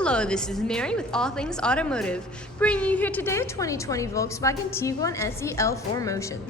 Hello, this is Mary with All Things Automotive, bringing you here today a 2020 Volkswagen Tiguan SEL4 Motion.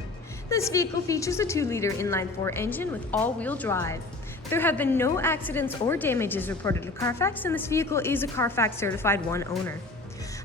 This vehicle features a 2-liter inline-4 engine with all-wheel drive. There have been no accidents or damages reported to CARFAX, and this vehicle is a CARFAX certified one owner.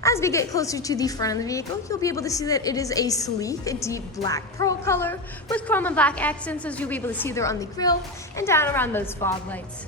As we get closer to the front of the vehicle, you'll be able to see that it is a sleek, deep black pearl color with chrome and black accents, as you'll be able to see there on the grille and down around those fog lights.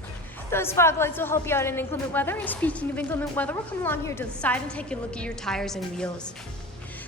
Those fog lights will help you out in inclement weather, and speaking of inclement weather, we'll come along here to the side and take a look at your tires and wheels.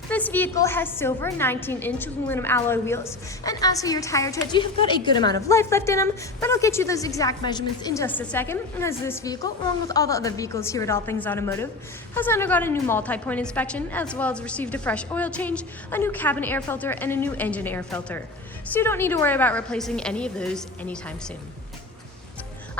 This vehicle has silver 19-inch aluminum alloy wheels, and as for your tire treads, you have got a good amount of life left in them, but I'll get you those exact measurements in just a second, as this vehicle, along with all the other vehicles here at All Things Automotive, has undergone a new multi-point inspection, as well as received a fresh oil change, a new cabin air filter, and a new engine air filter. So you don't need to worry about replacing any of those anytime soon.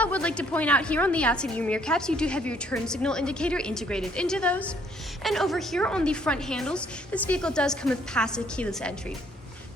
I would like to point out here on the outside of your mirror caps, you do have your turn signal indicator integrated into those. And over here on the front handles, this vehicle does come with passive keyless entry.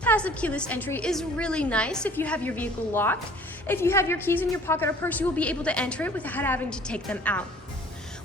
Passive keyless entry is really nice if you have your vehicle locked. If you have your keys in your pocket or purse, you will be able to enter it without having to take them out.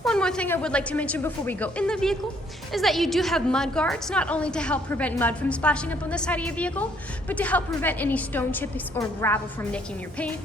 One more thing I would like to mention before we go in the vehicle is that you do have mud guards, not only to help prevent mud from splashing up on the side of your vehicle, but to help prevent any stone chips or gravel from nicking your paint.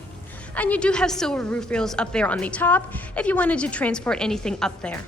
And you do have silver roof rails up there on the top if you wanted to transport anything up there.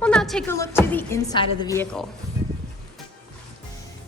We'll now take a look to the inside of the vehicle.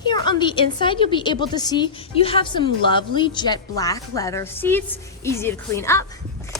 Here on the inside, you'll be able to see you have some lovely jet black leather seats, easy to clean up.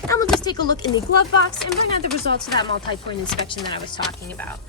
And we'll just take a look in the glove box and bring out the results of that multi-point inspection that I was talking about.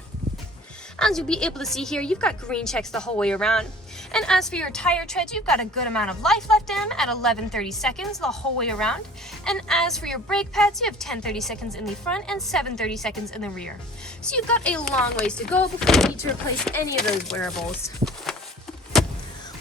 As you'll be able to see here, you've got green checks the whole way around. And as for your tire treads, you've got a good amount of life left in them at 11 seconds the whole way around. And as for your brake pads, you have 10 seconds in the front and 7 seconds in the rear. So you've got a long ways to go before you need to replace any of those wearables.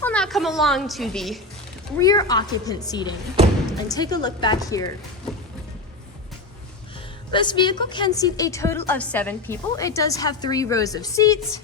We'll now come along to the rear occupant seating and take a look back here. This vehicle can seat a total of 7 people. It does have 3 rows of seats.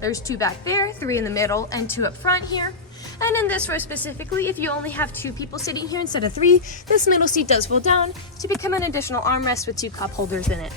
There's 2 back there, 3 in the middle, and 2 up front here. And in this row specifically, if you only have 2 people sitting here instead of 3, this middle seat does fold down to become an additional armrest with 2 cup holders in it.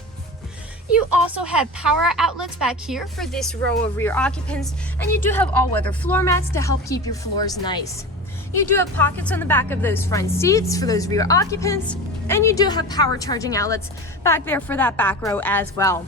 You also have power outlets back here for this row of rear occupants, and you do have all-weather floor mats to help keep your floors nice. You do have pockets on the back of those front seats for those rear occupants, and you do have power charging outlets back there for that back row as well.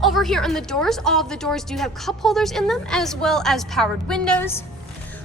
Over here on the doors, all of the doors do have cup holders in them, as well as powered windows.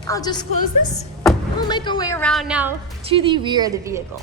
I'll just close this. We'll make our way around now to the rear of the vehicle.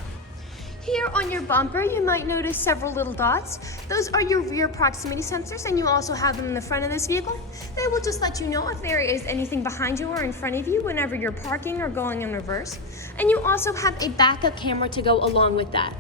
Here on your bumper, you might notice several little dots. Those are your rear proximity sensors, and you also have them in the front of this vehicle. They will just let you know if there is anything behind you or in front of you whenever you're parking or going in reverse. And you also have a backup camera to go along with that.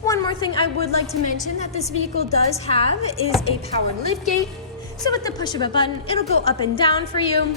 One more thing I would like to mention that this vehicle does have is a powered liftgate. So with the push of a button, it'll go up and down for you.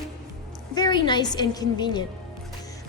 Very nice and convenient.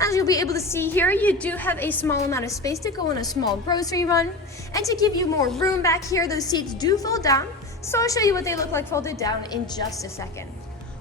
As you'll be able to see here, you do have a small amount of space to go on a small grocery run. And to give you more room back here, those seats do fold down. So I'll show you what they look like folded down in just a second.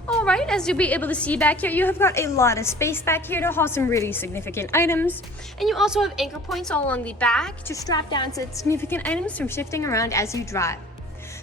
All right, as you'll be able to see back here, you have got a lot of space back here to haul some really significant items. And you also have anchor points all along the back to strap down significant items from shifting around as you drive.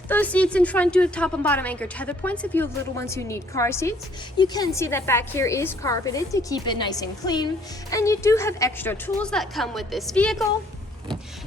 Those seats in front do have top and bottom anchor tether points if you have little ones who need car seats. You can see that back here is carpeted to keep it nice and clean. And you do have extra tools that come with this vehicle,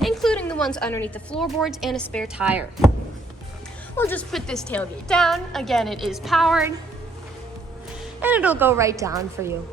including the ones underneath the floorboards and a spare tire. We'll just put this tailgate down. Again, it is powered, and it'll go right down for you.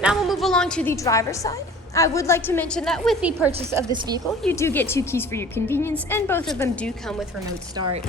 Now we'll move along to the driver's side. I would like to mention that with the purchase of this vehicle, you do get 2 keys for your convenience, and both of them do come with remote start.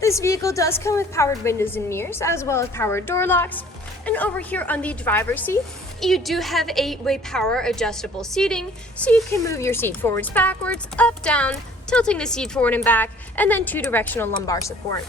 This vehicle does come with powered windows and mirrors, as well as powered door locks. And over here on the driver's seat, you do have 8-way power adjustable seating, so you can move your seat forwards, backwards, up, down, tilting the seat forward and back, and then 2-directional lumbar support.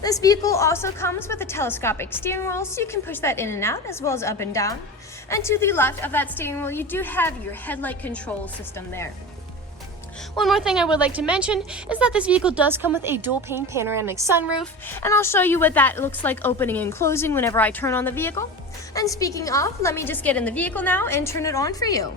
This vehicle also comes with a telescopic steering wheel, so you can push that in and out as well as up and down. And to the left of that steering wheel, you do have your headlight control system there. One more thing I would like to mention is that this vehicle does come with a dual pane panoramic sunroof, and I'll show you what that looks like opening and closing whenever I turn on the vehicle. And speaking of, let me just get in the vehicle now and turn it on for you.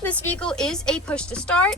This vehicle is a push to start.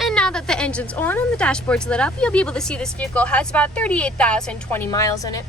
And now that the engine's on and the dashboard's lit up, you'll be able to see this vehicle has about 38,020 miles on it.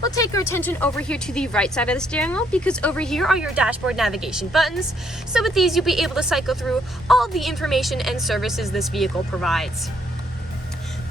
We'll take our attention over here to the right side of the steering wheel, because over here are your dashboard navigation buttons. So with these, you'll be able to cycle through all the information and services this vehicle provides.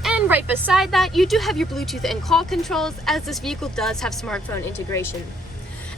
And right beside that, you do have your Bluetooth and call controls, as this vehicle does have smartphone integration.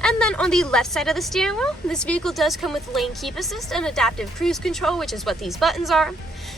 And then on the left side of the steering wheel, this vehicle does come with lane keep assist and adaptive cruise control, which is what these buttons are.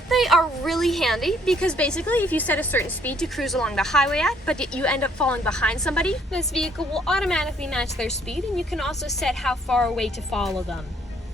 They are really handy because basically if you set a certain speed to cruise along the highway at, but you end up falling behind somebody, this vehicle will automatically match their speed, and you can also set how far away to follow them.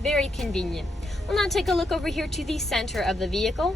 Very convenient. We'll now take a look over here to the center of the vehicle.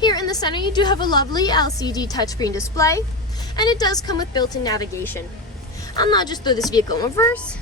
Here in the center, you do have a lovely LCD touchscreen display, and it does come with built-in navigation. I'll now just throw this vehicle in reverse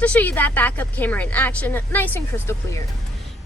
to show you that backup camera in action, nice and crystal clear.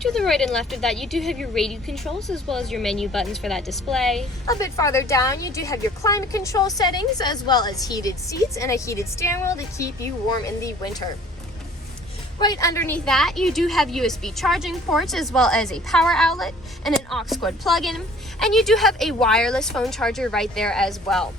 To the right and left of that, you do have your radio controls as well as your menu buttons for that display. A bit farther down, you do have your climate control settings as well as heated seats and a heated steering wheel to keep you warm in the winter. Right underneath that, you do have USB charging ports as well as a power outlet and an aux cord plug-in, and you do have a wireless phone charger right there as well.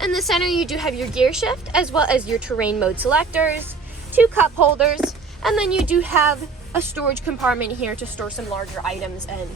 In the center, you do have your gear shift as well as your terrain mode selectors, 2 cup holders, and then you do have a storage compartment here to store some larger items in.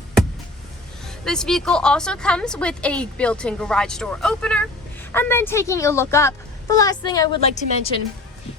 This vehicle also comes with a built-in garage door opener. And then taking a look up, the last thing I would like to mention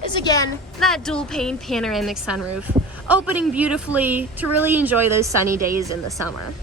is again that dual pane panoramic sunroof, opening beautifully to really enjoy those sunny days in the summer.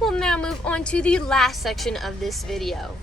We'll now move on to the last section of this video.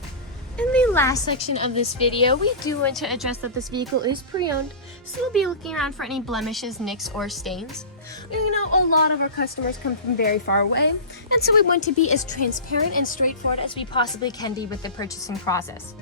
In the last section of this video, we do want to address that this vehicle is pre-owned, so we'll be looking around for any blemishes, nicks, or stains. You know, a lot of our customers come from very far away, and so we want to be as transparent and straightforward as we possibly can be with the purchasing process.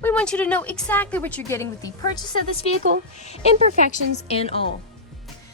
We want you to know exactly what you're getting with the purchase of this vehicle, imperfections and all.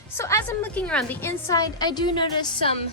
So as I'm looking around the inside, I do notice some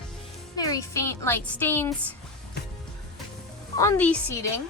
very faint light stains on the seating.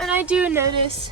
And I do notice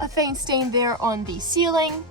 a faint stain there on the ceiling.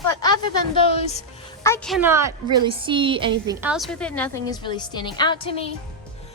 But other than those, I cannot really see anything else with it. Nothing is really standing out to me.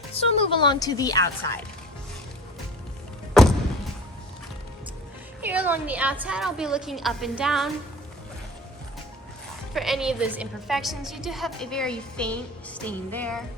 So we'll move along to the outside. Here along the outside, I'll be looking up and down for any of those imperfections. You do have a very faint stain there.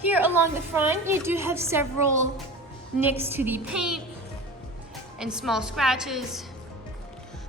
Here along the front, you do have several nicks to the paint and small scratches,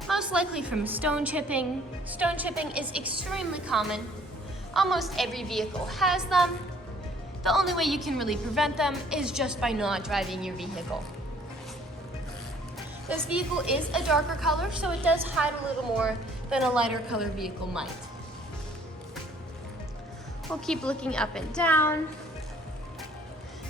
most likely from stone chipping. Stone chipping is extremely common. Almost every vehicle has them. The only way you can really prevent them is just by not driving your vehicle. This vehicle is a darker color, so it does hide a little more than a lighter color vehicle might. We'll keep looking up and down.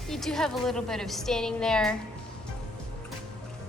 You do have a little bit of staining there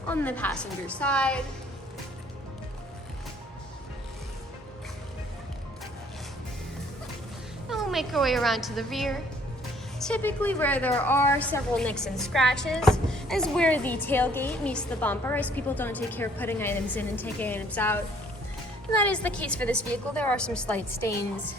on the passenger side. And we'll make our way around to the rear. Typically where there are several nicks and scratches is where the tailgate meets the bumper, as people don't take care of putting items in and taking items out. And that is the case for this vehicle. There are some slight stains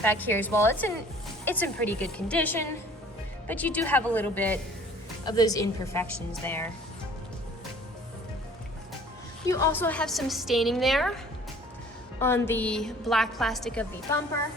back here as well. It's in pretty good condition, but you do have a little bit of those imperfections there. You also have some staining there on the black plastic of the bumper.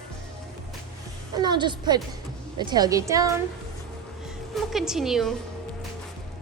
And I'll just put the tailgate down, and we'll continue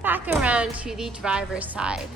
back around to the driver's side.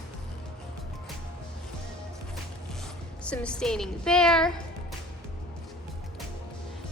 Some staining there,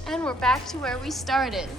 and we're back to where we started.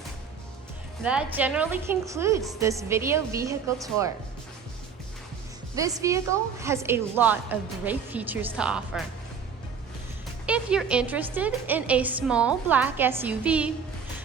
That generally concludes this video vehicle tour. This vehicle has a lot of great features to offer. If you're interested in a small black SUV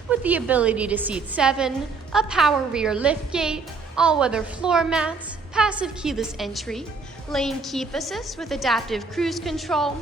with the ability to seat 7, a power rear liftgate, all-weather floor mats, passive keyless entry, lane keep assist with adaptive cruise control,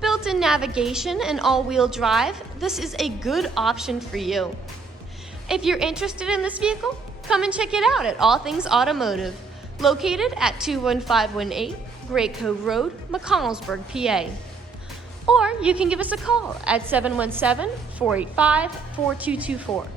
built-in navigation and all-wheel drive, this is a good option for you. If you're interested in this vehicle, come and check it out at All Things Automotive, located at 21518 Great Cove Road, McConnellsburg, PA. Or you can give us a call at 717-485-4224.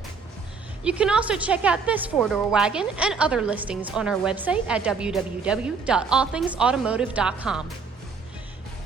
You can also check out this four-door wagon and other listings on our website at www.allthingsautomotive.com.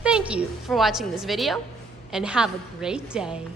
Thank you for watching this video, and have a great day.